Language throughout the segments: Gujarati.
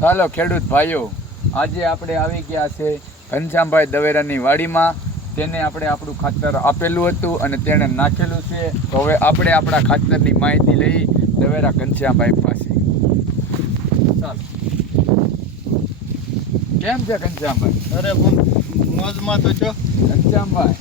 ચાલો ખેડૂત ભાઈઓ, આજે આપણે આવી ગયા છે ઘનશ્યામભાઈ દવેરાની વાડીમાં. તેને આપણે આપણું ખાતર આપેલું હતું અને તેણે નાખેલું છે. તો હવે આપણે આપણા ખાતરની માહિતી લઈ દવેરા ઘનશ્યામભાઈ પાસે. ચાલો, કેમ છે ઘનશ્યામભાઈ? અરે મોજમાં તો છો ઘનશ્યામભાઈ,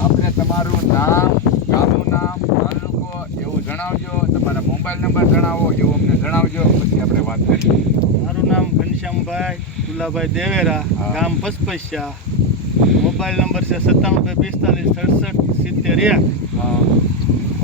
આપણે તમારું નામ, ગામનું નામ, તાલુકો એવું જણાવજો. તમારા મોબાઈલ નંબર જણાવો એવું અમને જણાવજો, પછી આપણે વાત કરીએ. મારું નામ ઘનશ્યામભાઈ દુલાભાઈ દેવેરા, ગામ પસપસ્યા. મોબાઈલ નંબર છે 9745676771.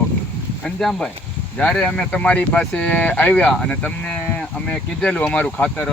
ઓકે ઘનશ્યામભાઈ, જ્યારે અમે તમારી પાસે આવ્યા અને તમને અમે કીધેલું અમારું ખાતર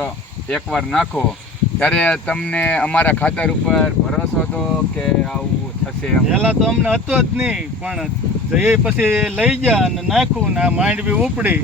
એકવાર નાખો, ત્યારે તમને અમારા ખાતર ઉપર ભરોસો હતો કે આવું થશે? પહેલાં તો અમને હતો જ નહીં, પણ જઈએ પછી લઈ ગયા અને નાખ્યું ને માઇન્ડ બી ઉપડી.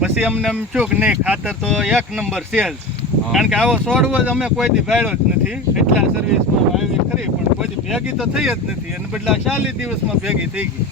પછી અમને એમ થયું કે નહીં, ખાતર તો એક નંબર છે જ. કારણ કે આવો છોડવો જ અમે કોઈથી ભાડ્યો જ નથી. એટલા સર્વિસમાં આવી ખરી, પણ કોઈથી ભેગી તો થઈ જ નથી. અને બદલા 40 દિવસમાં ભેગી થઈ ગઈ.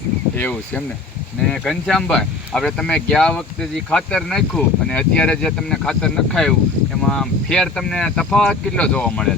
એવું છે એમને. ને ઘનશ્યામભાઈ, આપણે તમે ગયા વખતે જે ખાતર નાખ્યું અને અત્યારે જે તમને ખાતર નખાયું, એમાં ફેર તમને તફાવત કેટલો જોવા મળે?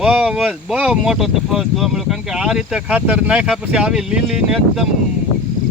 બહુ મોટો તફાવત જોવા મળ્યો. કારણ કે આ રીતે ખાતર નાખ્યા પછી આવી લીલી ને એકદમ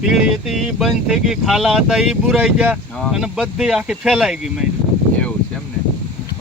પીળી હતી એ બંધ થઈ ગઈ, ખાલા હતા એ બુરાઈ ગયા અને બધી આખી ફેલાઈ ગઈ મારી. એવું છે એમને.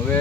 હવે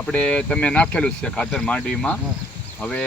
આપણે તમે નાખેલું છે ખાતર માંડવીમાં. હવે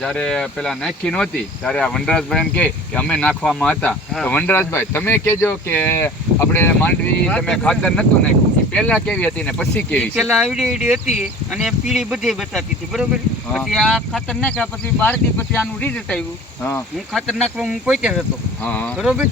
જ્યારે પેલા નાખી નહોતી ત્યારે આ વનરાજભાઈ એમ કે અમે નાખવામાં હતા. તો વનરાજભાઈ, તમે કહેજો કે આપણે માંડવી તમે ખાતર નતું નાખ્યું, એ પહેલા કેવી હતી ને પછી કેવી? પેલા આવડી હતી અને પીળી બધી બતાતી હતી, બરોબર. પછી આ ખાતર નાખ્યા પછી 12 દી પછી આનું રિઝલ્ટ આવ્યું. હું ખાતર નાખવા હું પોતે હતો, બરોબર.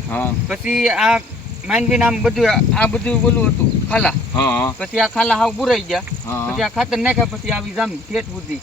પછી આ માંડવી નામ બધું આ બધું બોલું હતું ખાલા. પછી આ ખાલા હાવ બુરાઈ ગયા. પછી આ ખાતર નાખ્યા પછી આવી જામી પેટ બુદ્ધિ.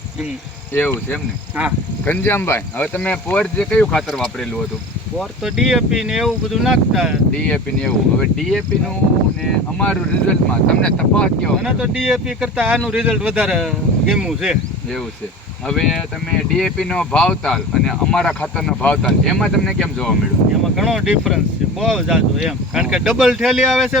એવું છે એમને. હા ઘનશ્યામભાઈ, હવે તમે પોર જે કયું ખાતર વાપરેલું હતું? પોર તો ડીએપી ને એવું બધું નાખતા. ડીએપી ને એવું. હવે ડીએપી નું ને અમારું રિઝલ્ટમાં તમને તફાવત કેવો? મને તો ડીએપી કરતા આનું રિઝલ્ટ વધારે ગમ્યું છે. એવું છે. હવે તમે ડીએપી નો ભાવતાલ અને અમારા ખાતરનો ભાવતાલ, એમાં તમને કેમ જોવા મળ્યું? એમાં ઘણો ડિફરન્સ છે, બહુ જાજો એમ. કારણ કે ડબલ થેલી આવે છે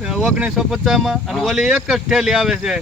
1950 માં અને ઓલી એક જ થેલી આવે છે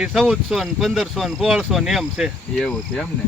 એ 1400 ને 1500 ને 1600 ને એમ છે. એવું છે એમ ને.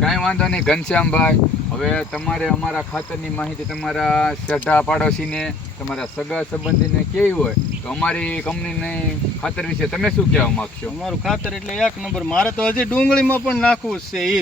કાંઈ વાંધો નહીં ઘનશ્યામભાઈ. હવે તમારે અમારા ખાતરની માહિતી તમારા સગા પાડોશીને, તમારા સગા સંબંધીને કેવી હોય તો અમારી કંપનીની ખાતર વિશે તમે શું કહેવા માંગશો? અમારું ખાતર એટલે એક નંબર. મારે તો હજી ડુંગળીમાં પણ નાખવું છે. એ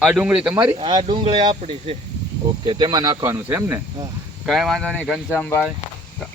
આ ડુંગળી તમારી? આ ડુંગળી આપણી છે. ઓકે, તેમાં નાખવાનું છે એમ ને. કાંઈ વાંધો નહીં ઘનશ્યામભાઈ.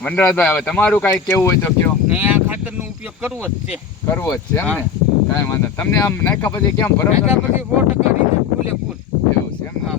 વનરાજભાઈ, હવે તમારું કાંઈ કેવું હોય તો કયો. ને આ ખાતરનો ઉપયોગ કરવો જ છે. કરવો જ છે એમ ને. કાંઈ વાંધો. તમને આમ નાખ્યા પછી કેમ ભરોસો? પછી 100% રિઝલ્ટ ફૂલે ફૂલ. એવું છે એમ ને.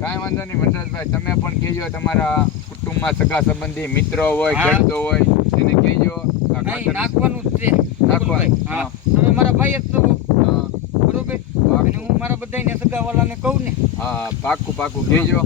કાંઈ વાંધો નહીં વનરાજભાઈ, તમે પણ કહેજો તમારા કુટુંબમાં સગા સંબંધી મિત્રો હોય, ખેડૂતો હોય, એને કહેજો નાખવાનું જ છે. નાખવાનું. તમે મારા ભાઈ જ છો, બરોબર. અને હું મારા બધાને સગા વાળાને કહું ને. હા, પાકું કહેજો.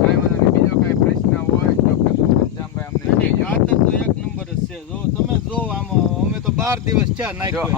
કાંઈ વાંધો નહીં. બીજો કાંઈ પ્રશ્ન હોય તો ઘનશ્યામભાઈ અમને કહેજો. ખાતર તો એક નંબર જ છે. જો તમે જો આમાં અમે તો 12 દિવસ છે નાખ્યો.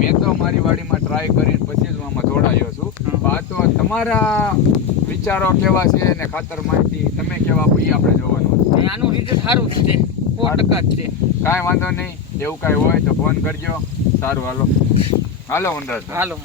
મેં તો મારી વાડીમાં ટ્રાય કરીને પછી જ હું આમાં જોડાયો છું. આ તો તમારા વિચારો કેવા છે ને ખાતર માહિતી તમે કેવા આપી આપણે જોવાનું. આનું રિઝલ્ટ સારું જ છે, 100% જ છે. કાંઈ વાંધો નહીં. એવું કાંઈ હોય તો ફોન કરજો. સારું, હાલો વનરાજ. હાલો.